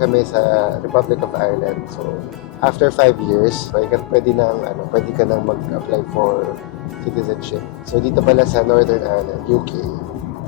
Kami sa Republic of Ireland. So, after 5 years, pwede ka nang mag-apply for citizenship. So, dito pala sa Northern Ireland, UK,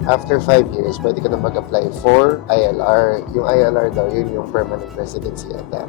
after 5 years, pwede ka nang mag-apply for ILR. Yung ILR daw, yun yung permanent residency ata.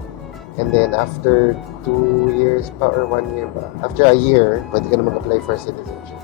And then, after 2 years pa or 1 year ba? After a year, pwede ka na mag-apply for citizenship.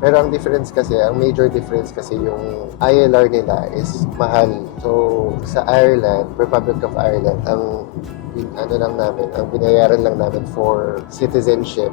Pero ang difference kasi, ang major difference kasi yung ILR nila is mahal. So, sa Ireland, Republic of Ireland, ang binayaran lang namin for citizenship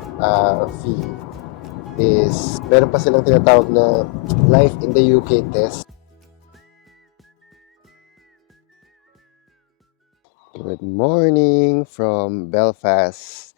fee is, meron pa silang tinatawag na Life in the UK test. Good morning from Belfast.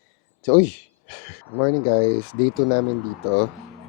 Uy! Morning guys, day 2 namin dito.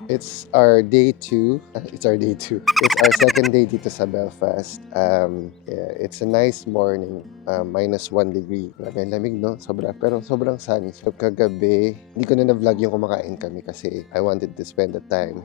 It's our day 2. It's our day 2. It's our second day dito sa Belfast. Yeah, it's a nice morning. -1 degree. Grabe, ang lamig, no? Pero sobrang sunny. So, kagabi, hindi ko na na-vlog yung kumakain kami kasi I wanted to spend the time,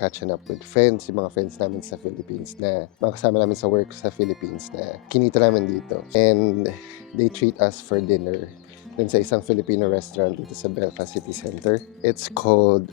catching up with friends, yung mga friends namin sa Philippines na mga kasama namin sa work sa Philippines na kinita namin dito. And they treat us for dinner dun sa isang Filipino restaurant dito sa Belfast City Center. It's called,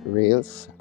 Riles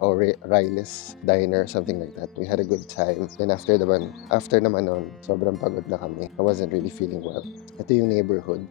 Diner, something like that. We had a good time. Then after naman nun, sobrang pagod na kami. I wasn't really feeling well. Ito yung neighborhood.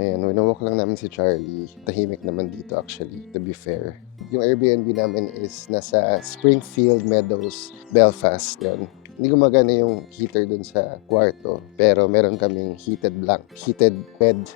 Ayan, winawalk lang namin si Charlie. Tahimik naman dito actually, to be fair. Yung Airbnb namin is nasa Springfield Meadows, Belfast. Yun. Hindi gumagana yung heater dun sa kwarto, pero meron kaming heated bed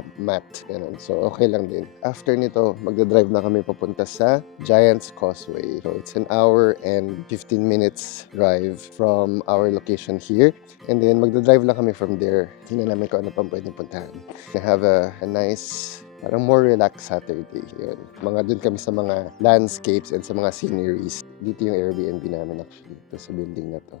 mat. Ganun. So, okay lang din. After nito, magdadrive na kami papunta sa Giant's Causeway. So, it's an hour and 15 minutes drive from our location here. And then, magdadrive lang kami from there. Tingnan namin kung ano pang pwedeng puntahan. We have a nice, parang more relaxed Saturday. Yun. Dun kami sa mga landscapes and sa mga sceneries. Dito yung Airbnb namin actually. Ito sa building na to.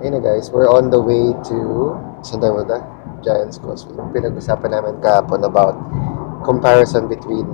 Ayun na guys, we're on the way to, saan tayo ba? Giant's Causeway. Pinag-usapan namin kahapon about comparison between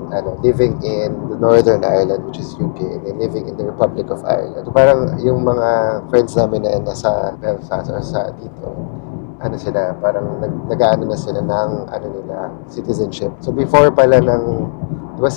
living in the Northern Ireland, which is UK, and then living in the Republic of Ireland. So, parang yung mga friends namin na nasa Belfast or sa dito, parang nag-aano na sila ng citizenship. So before pala diba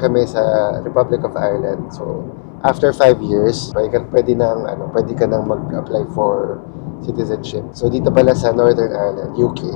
kami sa Republic of Ireland, so after 5 years, pwede ka nang mag-apply for citizenship. So dito pala sa Northern Ireland, UK,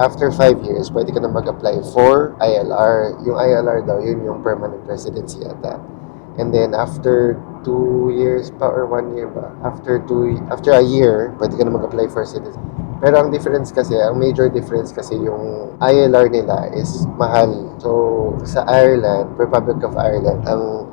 after 5 years, pwede ka nang mag-apply for ILR. Yung ILR daw, yun yung permanent residency ata. And then after 2 years pa or 1 year ba? After a year, pwede ka na mag-apply for citizenship. Pero ang major difference kasi yung ILR nila is mahal. So sa Ireland, Republic of Ireland, ang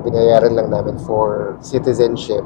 binayaran lang namin for citizenship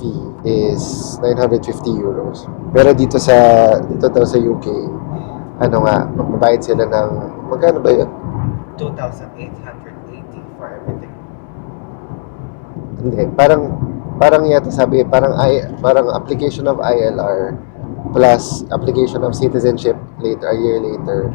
fee is 950 euros. Pero dito daw sa UK, magbabayad sila ng, magkano ba yun? 2,880 for everything. Hindi, parang yata sabi, parang application of ILR plus application of citizenship later, a year later,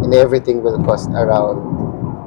and everything will cost around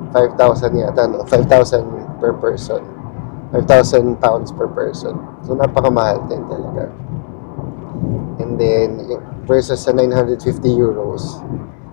5,000 yata, no? 5,000 per person. 5,000 pounds per person. So, napakamahal din talaga. And then, versus sa 950 euros,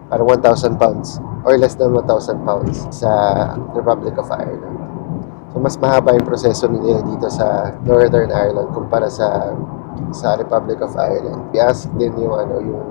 parang 1,000 pounds or less than 1,000 pounds sa Republic of Ireland. So, mas mahaba yung proseso nila dito sa Northern Ireland kumpara sa Republic of Ireland. I-ask din yung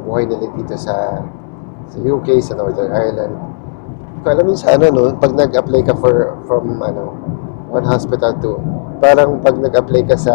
buhay nila dito sa UK, sa Northern Ireland. Kung alam mo pag nag-apply ka from one hospital to, parang pag nag-apply ka sa,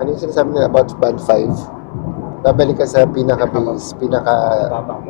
ano yung sinasabi nila about band 5, babalik ka sa pinaka-base,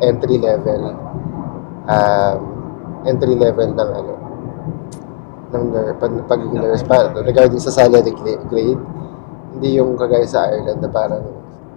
entry level, ng pagiging nurse regarding sa salary grade. Hindi yung kagaya sa Ireland na parang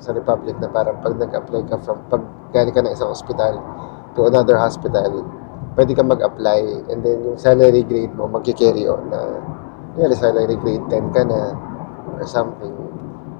sa Republic na parang pag nag-apply ka pag galing ka ng isang hospital to another hospital, pwede ka mag-apply and then yung salary grade mo magki-carry on na salary grade 10 ka na or something.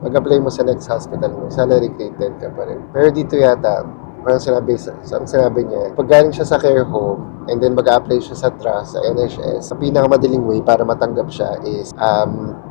Mag-apply mo sa next hospital mo, salary grade 10 ka pa rin. Pero dito yata, Parang ang sinabi niya, pag galing siya sa care home, and then mag-a-apply siya sa trust, sa NHS, sa pinakamadaling way para matanggap siya is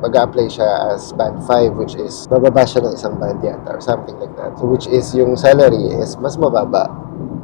mag-a-apply siya as band 5, which is bababa siya ng isang band yata or something like that. So which is yung salary is mas mababa.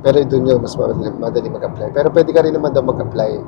Pero doon yung mas madali mag-apply. Pero pwede ka rin naman daw mag-apply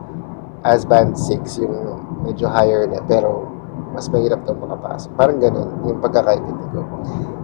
as band 6, yung medyo higher na, pero mas mahirap daw makapasok. Parang ganun, yung pagkakaintindi ko.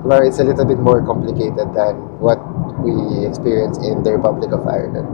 Well, it's a little bit more complicated than what we experience in the Republic of Ireland.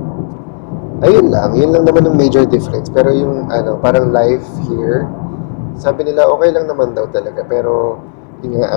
Ayun lang, yun lang naman yung major difference. Pero yung parang life here, sabi nila okay lang naman daw talaga. Pero yun nga,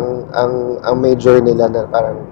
ang major nila na parang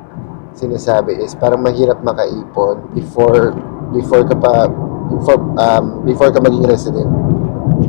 sinasabi is parang mahirap makaipon before ka maging resident.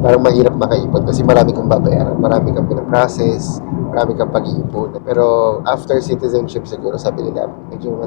Parang mahirap makaipon kasi marami kang babayaran, marami kang pinaprocess, marami kang pag-iipon. Pero after citizenship siguro sabi nila medyo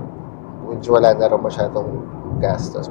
wala na raw masyadong gastos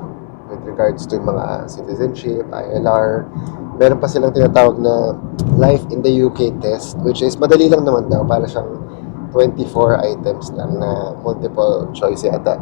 with regards to mga citizenship, ILR. Meron pa silang tinatawag na Life in the UK test, which is madali lang naman daw, para siyang 24 items lang na multiple choice yata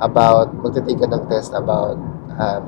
about, magtitake ka ng test about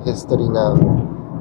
history ng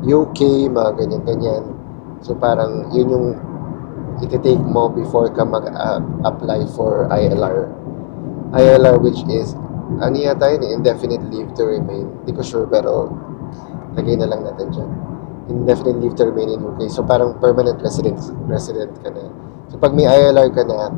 UK, mga ganyan-ganyan. So parang yun yung iti-take mo before ka mag-apply for ILR. ILR, which is ano yata yun, indefinite leave to remain. Hindi ko sure, pero lagay na lang natin dyan. Indefinite leave to remain in UK. So parang permanent resident ka na. So pag may ILR ka na,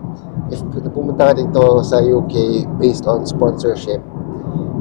if pumunta ka dito sa UK based on sponsorship,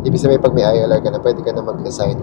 ibig sabihin pag may ILR ka na, pwede ka na mag-resign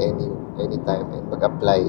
anytime and mag-apply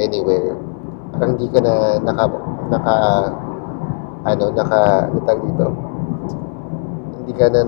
anywhere. Parang hindi ka na natag dito. Hindi ka na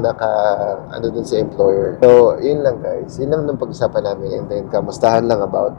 dun sa employer. So, yun lang guys. Yun lang ng pag-usapan namin, and then kamustahan lang about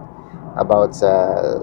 sa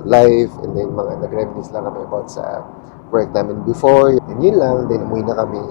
life, and then mga nag-reminisce lang kami about sa work namin before. And yun lang, then umuwi na kami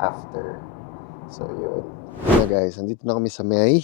after. So, yun. Na guys, andito na kami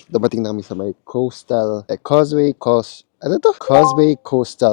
dumating na kami sa may Causeway Coastal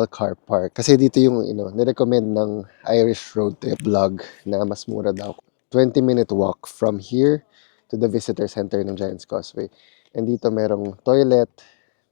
Car Park. Kasi dito yung, nirecommend ng Irish Road Trip vlog na mas mura daw. 20-minute walk from here to the visitor center ng Giants Causeway. And dito merong toilet,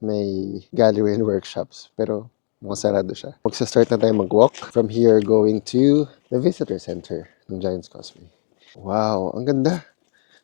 may gallery and workshops. Pero mukhang sarado siya. Magsa-start na tayo mag-walk from here going to the visitor center ng Giants Causeway. Wow, ang ganda.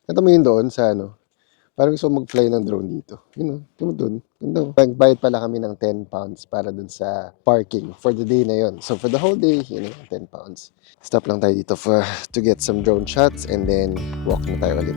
Kanta mo yun doon sa parang gusto mag-fly ng drone dito. Doon. Ganda. Nagbayad pala kami ng 10 pounds para dun sa parking for the day na yon. So for the whole day, 10 pounds. Stop lang tayo dito to get some drone shots, and then walk na tayo ulit.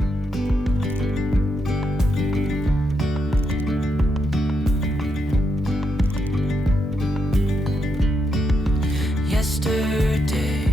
Yesterday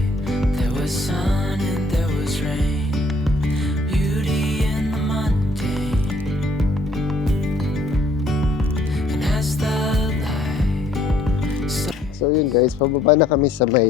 there was sun and there was rain, beauty in the mundane, and as the light So yun guys, pababa na kami sa may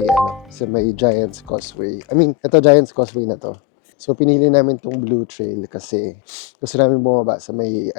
Giants Causeway. I mean, ito Giants Causeway na to. So pinili namin tong Blue Trail kasi gusto namin bumaba sa may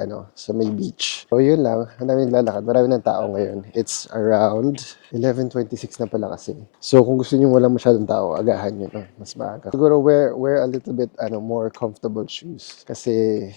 beach. So yun lang, ang daming naglalakad, marami ng tao ngayon. It's around 11:26 na pala kasi. So kung gusto niyo walang masyadong tao, agahan niyo, mas maaga. Siguro wear a little bit more comfortable shoes kasi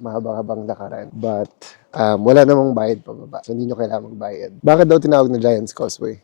mahaba-habang lakaran. But wala namang bayad pababa. So hindi niyo kailangan magbayad. Bakit daw tinawag na Giants Causeway?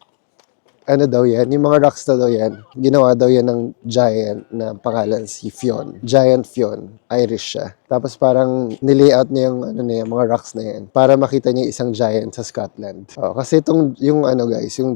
Ano daw yan, yung mga rocks daw yan, ginawa daw yan ng giant na pangalan si Fionn. Giant Fionn, Irish siya. Tapos parang nilayout niya yung, mga rocks na yan para makita niya isang giant sa Scotland. Kasi yung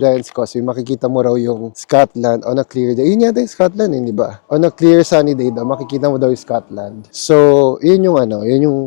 Giant's Causeway, makikita mo raw yung Scotland on a clear day. Yun yata yung Scotland, di ba? On a clear sunny day daw, makikita mo daw yung Scotland. So, yun yung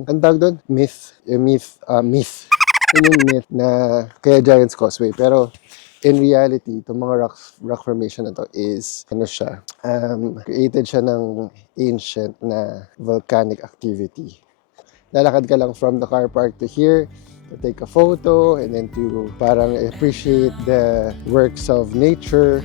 ang tawag doon? Myth. Yun yung myth na kaya Giant's Causeway. Pero, in reality, itong mga rock formation na to is, created siya ng ancient na volcanic activity. Lalakad ka lang from the car park to here, to take a photo, and then to parang appreciate the works of nature.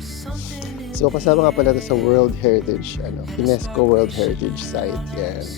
So, kasama nga pala sa World Heritage, UNESCO World Heritage Site. Yan.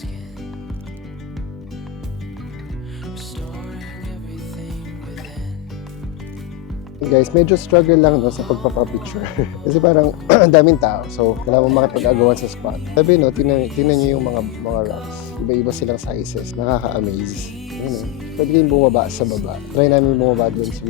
guys, medyo struggle lang no, sa pagpapapicture. Kasi parang ang daming tao. So, kailangan mo makipag-agawan sa spot. Sabi no, tingnan nyo yung mga rocks. Iba-iba silang sizes. Nakaka-amaze. Yun eh. Pwede rin bumaba sa baba. Try namin bumaba dun sa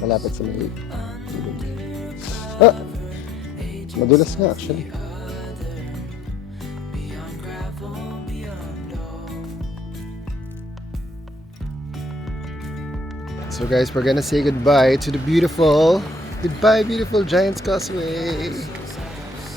malapit sa may... Ah! Madulas nga actually. So guys, we're gonna say goodbye to the beautiful Giants Causeway.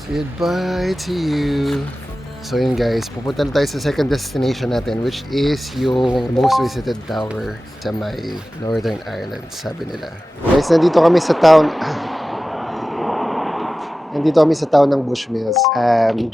Goodbye to you. So yun guys, pupunta na tayo sa second destination natin, which is yung most visited tower sa may Northern Ireland, sabi nila. Guys, nandito kami sa town ng Bushmills.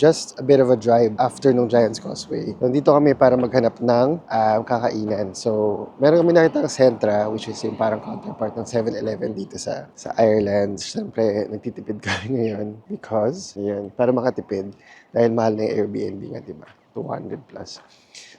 Just a bit of a drive after nung Giants Causeway. Nandito kami para maghanap ng kakainan. So, meron kami nakita ng Centra, which is yung parang counterpart ng 7-Eleven dito sa Ireland. Siyempre, nagtitipid kami ngayon because, yun, para makatipid. Dahil mahal na yung Airbnb nga, diba? 200 plus.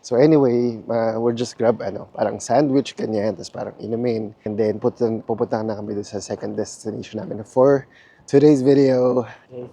So anyway, we'll just grab parang sandwich, ganyan, tapos parang inumin. And then, pupunta na kami doon sa second destination namin for today's video, the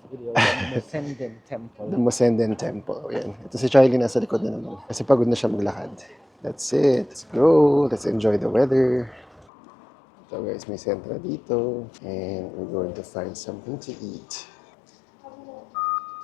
Mosenden Temple. the Mosenden Temple. Yan. Ito si Charlie nasa likod na naman. Kasi pagod na siya maglakad. That's it. Let's go. Let's enjoy the weather. So guys, may Centra dito. And we're going to find something to eat.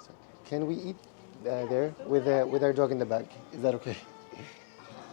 So, can we eat there with our dog in the bag? Is that okay?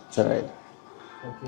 It's alright.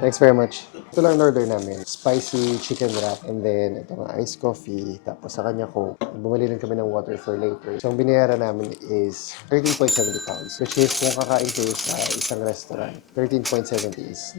Thanks very much. Ito lang order namin. Spicy chicken wrap and then itong iced coffee. Tapos sa kanya ko, bumili rin kami ng water for later. So ang binayaran namin is 13.70 pounds. Which is kung kakain kayo sa isang restaurant, 13.70 is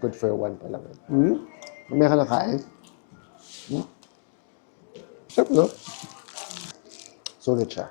good for one pa lang. Mamaya ka na kain? Sarap, no? Sulit siya.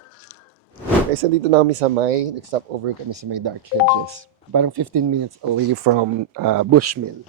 Guys, dito na kami sa nag-stop over kami sa may Dark Hedges. Parang 15 minutes away from Bushmill.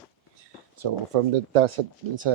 So, from sa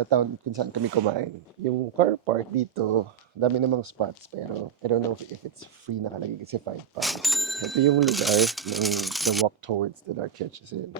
town kung saan kami kumain. Yung car park dito, dami namang spots, pero I don't know if it's free nakalagay kasi 5 pounds. Ito yung lugar ng the walk towards the Dark Hedges. Yeah.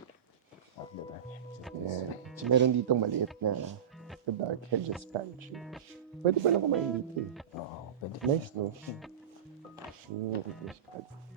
So, meron ditong maliit na the Dark Hedges pantry. Pwede pa lang kumain dito eh. Oo, pwede. Nice, no?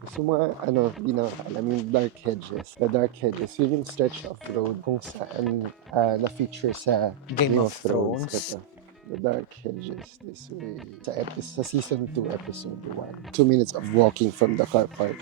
So mga hindi na alam yung Dark Hedges. The Dark Hedges, yun yung stretch of road kung saan na-feature sa Game of Thrones. Ito. The Dark Hedges this way. Sa season 2, episode 1. 2 minutes of walking from the car park.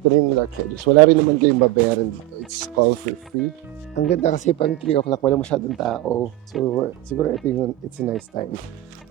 Ito rin yung Dark Hedges. Wala rin naman kayong babayaran dito. It's all for free. Ang ganda kasi pang 3 o'clock, wala masyadong tao. So siguro it's a nice time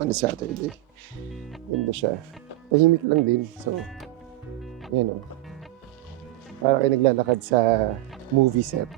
on a Saturday. Ganda siya. Tahimik lang din. So, yan o. Para kayo naglalakad sa movie set.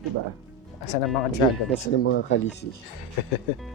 Diba? Asan ang mga dragons? Asan ang mga kalisi.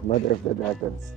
Mother of the Dragons.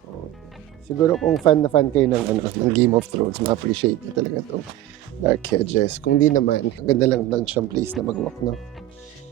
So, siguro kung fan na fan kayo ng Game of Thrones, ma-appreciate nyo talaga itong Dark Hedges. Kung di naman, ang ganda lang ng siyang place na mag-walk, no?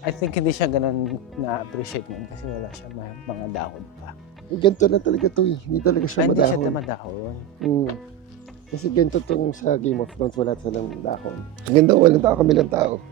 I think hindi siya ganun na-appreciate nun kasi wala siya mga dahon pa. Ganito na talaga to eh. Hindi talaga siya Hindi madahon. siya madahon. Kasi ganito tong sa Game of Thrones, wala silang dahon. Ang ganda, walang tao, kami lang tao.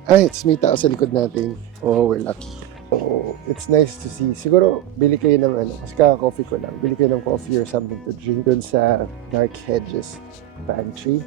May tao sa likod natin. Oh, we're lucky. So, it's nice to see. Siguro, bili kayo ng kasi kaka-coffee ko lang. Bili kayo ng coffee or something to drink dun sa Dark Hedges pantry.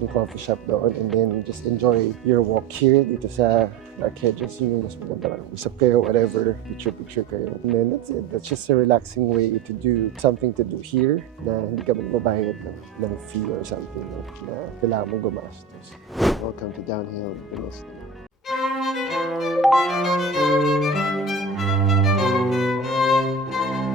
Yung coffee shop doon. And then, just enjoy your walk here dito sa Dark Hedges. Yun yung mas maganda. Usap kayo, whatever. Picture kayo. And then, that's it. That's just a relaxing way to do something to do here na hindi ka magbabayad ng fee or something na kailangan mong gumastos. Welcome to Downhill Venice.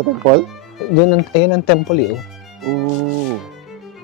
Sa temple? Ayun ang temple eh. Ooh.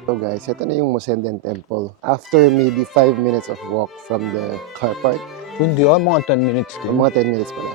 So guys, ito na yung Mosenden Temple. After maybe 5 minutes of walk from the car park. Hindi mga 10 minutes din. Mga 10 minutes pala.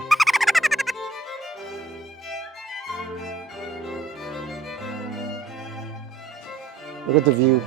Look at the view.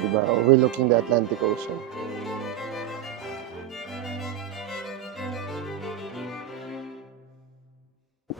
Diba? Overlooking the Atlantic Ocean.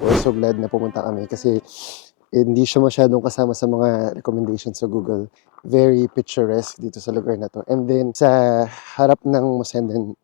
We're so glad na pumunta kami kasi Hindi siya masyadong kasama sa mga recommendations sa Google. Very picturesque dito sa lugar na to. And then, sa harap ng Musenden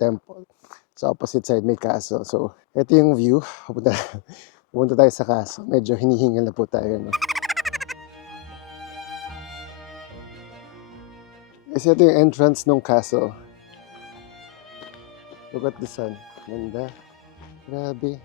Temple, sa opposite side may Kaso. So, ito yung view. Pupunta tayo sa Kaso. Medyo hinihingal na po tayo. No? Kasi ito yung entrance ng Kaso. Look at the sun. Ganda. Grabe.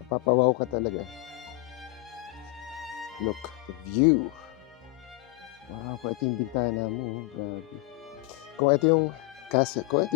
Napapawaw ka talaga. Look, the view. Wow, kung ito yung bintana mo. Grabe. Kung ito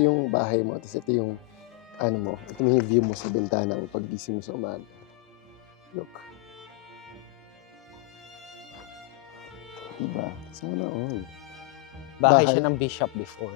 yung bahay mo, tapos ito yung ito yung view mo sa bintana mo pag-gising mo sa umaga. Look. Diba? Sana all. Bahay Bahay? siya ng bishop before.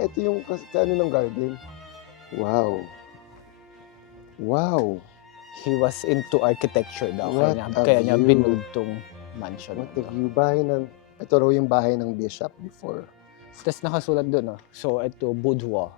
Ito yung ng garden. Wow. Wow. He was into architecture daw. What a Kaya niya view. binuild tong mansion. What the view. Ito raw yung bahay ng bishop before. Tapos nakasulat doon, no? So, ito, boudoir.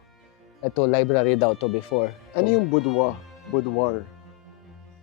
Ito, library daw to before. Ano yung boudoir? Boudoir.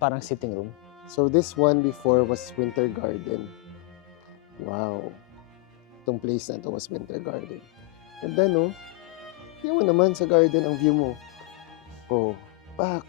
Parang sitting room. So this one before was Winter Garden. Wow. Itong place na ito was Winter Garden. Ganda, no? Tingnan mo naman sa garden ang view mo. Oh, back.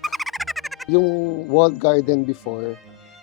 Yung walled garden before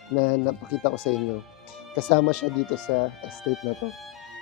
na napakita ko sa inyo, kasama siya dito sa estate na to.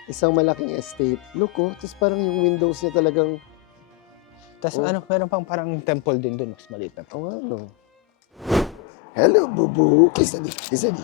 Isang malaking estate. Look, oh, tapos parang yung windows niya talagang, Tapos Oh. meron pang parang temple din doon. Mas maliit na to. ano. Hello, bubu. Kisadi.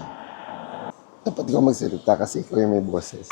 Dapat ko magsalita kasi ikaw yung may boses.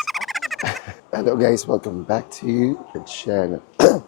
Hello guys, welcome back to the channel.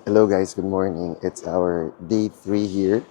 Hello guys, good morning. It's our day 3 here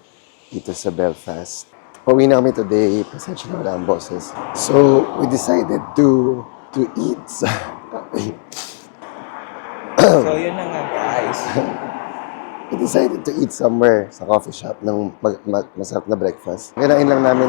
dito sa Belfast. Pauwi na kami today, pasensya na wala ang boses. So, we decided to eat So, yun na nga, guys. We decided to eat somewhere sa coffee shop ng masarap na breakfast. Kinain lang namin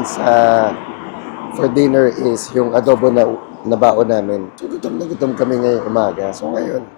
for dinner is yung adobo na baon namin. So gutom na gutom kami ngayong umaga. So ngayon,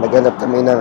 naghanap kami ng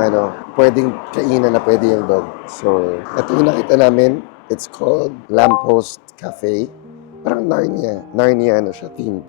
pwedeng kainan na pwede yung dog. So ito yung nakita namin. It's called Lamppost Cafe. Parang Narnia siya, theme.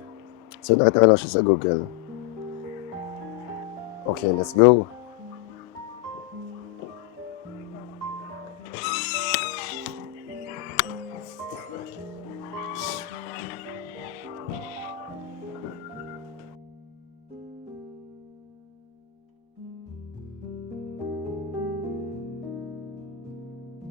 So nakita ko lang siya sa Google. Okay, let's go.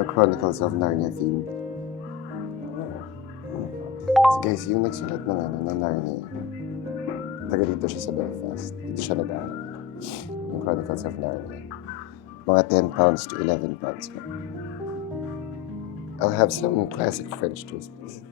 The Chronicles of Narnia theme. So guys, yung nagsulat ng Narnia, taga dito siya sa Belfast. Dito siya nag-aaral. Yung Chronicles of Narnia. Mga 10 pounds to 11 pounds. I'll have some classic French toast, please.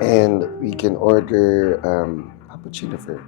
And we can order cappuccino for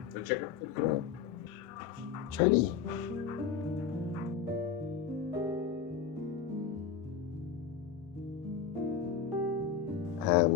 Charlie.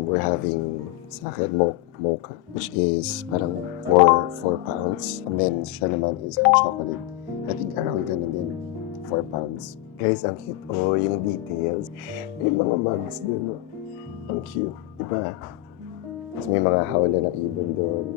We're having sa akin mocha, which is parang 4 pounds. And then siya naman is hot chocolate. I think around ganun din, 4 pounds. Guys, ang cute. Oh, yung details. May mga mugs dun. Oh. Ang cute. Diba? Tapos may mga hawla ng ibon doon.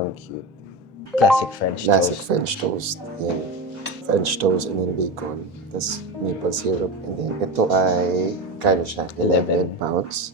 Ang cute. Classic French Classic toast. French toast. Yan. French toast and then bacon. Tapos maple syrup. And then ito ay, kano siya? 11 pounds.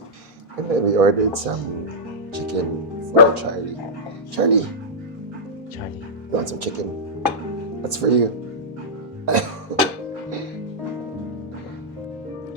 And then we ordered some chicken for Charlie. Charlie, Charlie. you want some chicken? That's for you.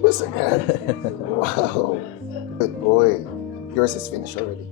What's again? Wow. Good boy. Yours is finished already.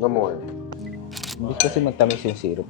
No more. Hindi kasi matamis yung syrup.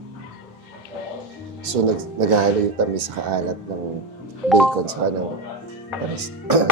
So, naghahalo yung tamis sa kaalat ng bacon sa ng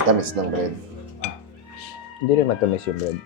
tamis ng bread. Hindi rin matamis yung bread.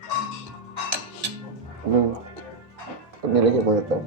Pag nilagay mo ito.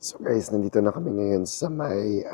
So guys, nandito na kami ngayon sa may,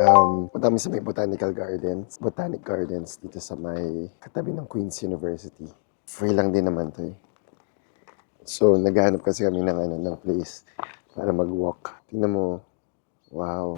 punta kami sa may Botanic Gardens dito sa may katabi ng Queen's University. Free lang din naman to eh. So, naghahanap kasi kami ng place para mag-walk. Tingnan mo, wow.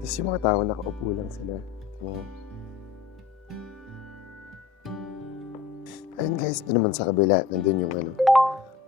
Tapos yung mga tao nakaupo lang sila. Mm. Ayun guys, doon naman sa kabila, nandun yung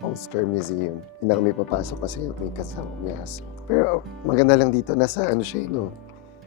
Ulster Museum. Hindi na kami papasok kasi may kasama may aso. Pero maganda lang dito, nasa siya, no?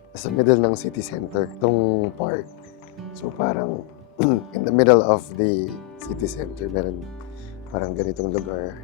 Nasa middle ng city center, itong park. So parang in the middle of the city center, meron parang ganitong lugar.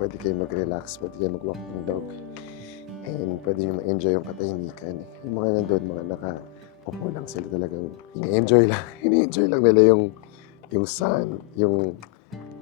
Pwede kayo mag-relax, pwede kayo mag-walk ng dog. And pwede nyo ma-enjoy yung katahimikan. Yung mga nandun, mga nakaupo lang sila talagang ini-enjoy lang. Ini-enjoy lang nila yung sun, yung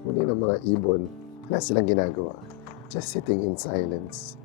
huli ng mga ibon. Wala silang ginagawa. Just sitting in silence.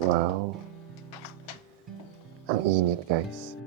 Wow. Ang init, guys.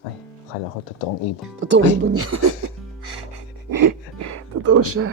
Ay, akala ko totoong ibon. Totoo ibon niya. Totoo siya.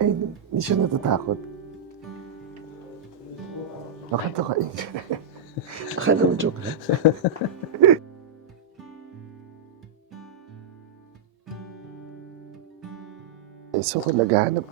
Ay, hindi siya natatakot. Nakatakain. Akala mo joke lang. So kung naghahanap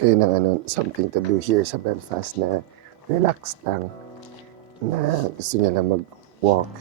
kayo ng something to do here sa Belfast na relax lang, na gusto niya lang mag-walk,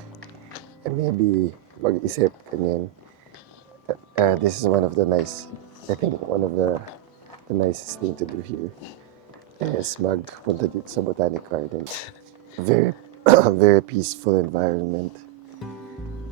and maybe mag-isip, ganyan. This is one of the nicest thing to do here is magpunta dito sa Botanic Garden. Very, very peaceful environment.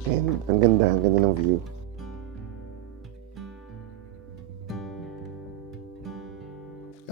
And ang ganda ng view.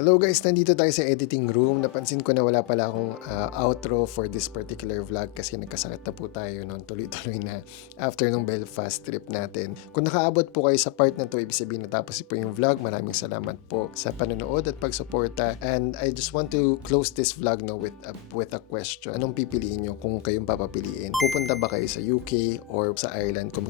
Hello guys, nandito tayo sa editing room. Napansin ko na wala pala akong outro for this particular vlog kasi nagkasakit na po tayo noon, tuloy-tuloy na after nung Belfast trip natin. Kung nakaabot po kayo sa part na to, ibig sabihin natapos po yung vlog. Maraming salamat po sa panonood at pagsuporta. And I just want to close this vlog with a question. Anong pipiliin nyo kung kayong papapiliin? Pupunta ba kayo sa UK or sa Ireland kung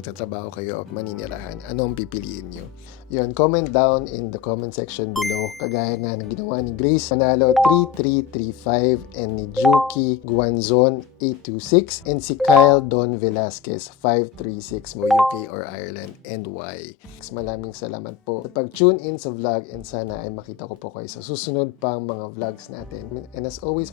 magtatrabaho kayo o maninirahan? Anong pipiliin nyo? Yun, comment down in the comment section below. Kagaya nga ng ginawa ni Grace Manalo 3335 and ni Juki Guanzon 826 and si Kyle Don Velasquez 536 mo UK or Ireland and why. Maraming salamat po sa pag-tune in sa vlog and sana ay makita ko po kayo sa susunod pang mga vlogs natin. And as always,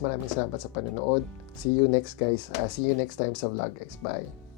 maraming salamat sa panonood. See you next guys. See you next time sa vlog guys. Bye.